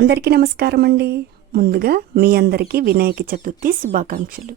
అందరికీ నమస్కారం అండి. ముందుగా మీ అందరికీ వినాయక చతుర్థి శుభాకాంక్షలు.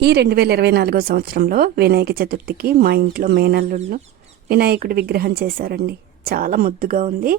ఈ 2024 సంవత్సరంలో వినాయక చతుర్థికి మా ఇంట్లో మేనల్లుళ్ళు వినాయకుడి విగ్రహం చేశారండి. చాలా ముద్దుగా ఉంది.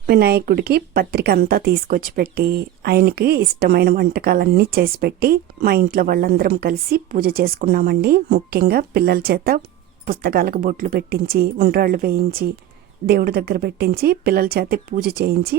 వినాయకుడికి పత్రిక అంతా తీసుకొచ్చి పెట్టి ఆయనకి ఇష్టమైన వంటకాలన్నీ చేసి పెట్టి మా ఇంట్లో వాళ్ళందరం కలిసి పూజ చేసుకున్నామండి. ముఖ్యంగా పిల్లల చేత పుస్తకాలకు బొట్లు పెట్టించి ఉండ్రాళ్ళు వేయించి దేవుడి దగ్గర పెట్టించి పిల్లల చేత పూజ చేయించి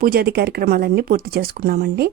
పూజాది కార్యక్రమాలన్నీ పూర్తి చేసుకున్నామండి.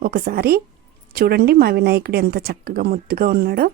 ఒకసారి చూడండి మా వినాయకుడు ఎంత చక్కగా ముద్దుగా ఉన్నాడో.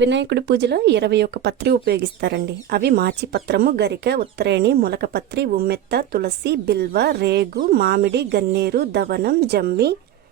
వినాయకుడి పూజలో 21 పత్రి ఉపయోగిస్తారండి. అవి మాచి పత్రము, గరిక, ఉత్తరేణి, ములక పత్రి, ఉమ్మెత్త, తులసి, బిల్వ, రేగు, మామిడి, గన్నేరు, దవనం, జమ్మి,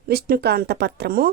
విష్ణుకాంత పత్రము,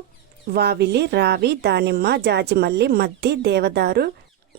వావిలి, రావి, దానిమ్మ, జాజిమల్లి, మద్ది, దేవదారు,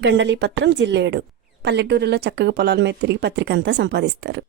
గండలి పత్రం, జిల్లేడు. పల్లెటూరులో చక్కగా పొలాల మీద తిరిగి పత్రిక అంతా సంపాదిస్తారు.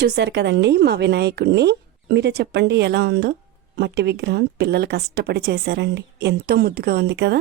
చూశారు కదండి మా వినాయకుడిని. మీరే చెప్పండి ఎలా ఉందో. మట్టి విగ్రహం పిల్లలు కష్టపడి చేశారండి. ఎంతో ముద్దుగా ఉంది కదా.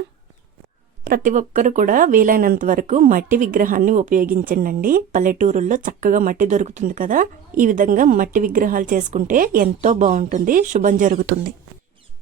ప్రతి ఒక్కరు కూడా వీలైనంత వరకు మట్టి విగ్రహాన్ని ఉపయోగించండి. పల్లెటూరుల్లో చక్కగా మట్టి దొరుకుతుంది కదా. ఈ విధంగా మట్టి విగ్రహాలు చేసుకుంటే ఎంతో బాగుంటుంది, శుభం జరుగుతుంది.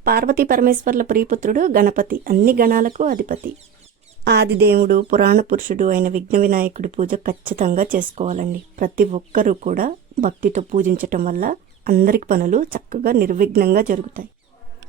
పార్వతీ పరమేశ్వర్ల ప్రియపుత్రుడు గణపతి, అన్ని గణాలకు అధిపతి. ఆదిదేవుడు, పురాణ పురుషుడు అయిన విఘ్న వినాయకుడి పూజ ఖచ్చితంగా చేసుకోవాలండి. ప్రతి ఒక్కరూ కూడా భక్తితో పూజించటం వల్ల అందరికి పనులు చక్కగా నిర్విఘ్నంగా జరుగుతాయి.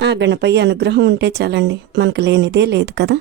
ఆ గణపయ్య అనుగ్రహం ఉంటే చాలండి, మనకు లేనిదే లేదు కదా.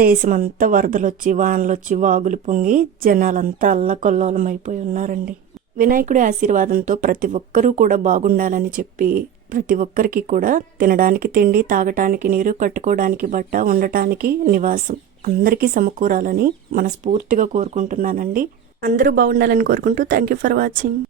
దేశమంతా వరదలొచ్చి వానలొచ్చి వాగులు పొంగి జనాలంతా అల్లకొల్లోలం అయిపోయి ఉన్నారండి. వినాయకుడి ఆశీర్వాదంతో ప్రతి ఒక్కరూ కూడా బాగుండాలని చెప్పి ప్రతి ఒక్కరికి కూడా తినడానికి తిండి, తాగటానికి నీరు, కట్టుకోవడానికి బట్ట, ఉండటానికి నివాసం అందరికీ సమకూరాలని మనస్ఫూర్తిగా కోరుకుంటున్నానండి. అందరూ బాగుండాలని కోరుకుంటూ థ్యాంక్ యూ ఫర్ వాచింగ్.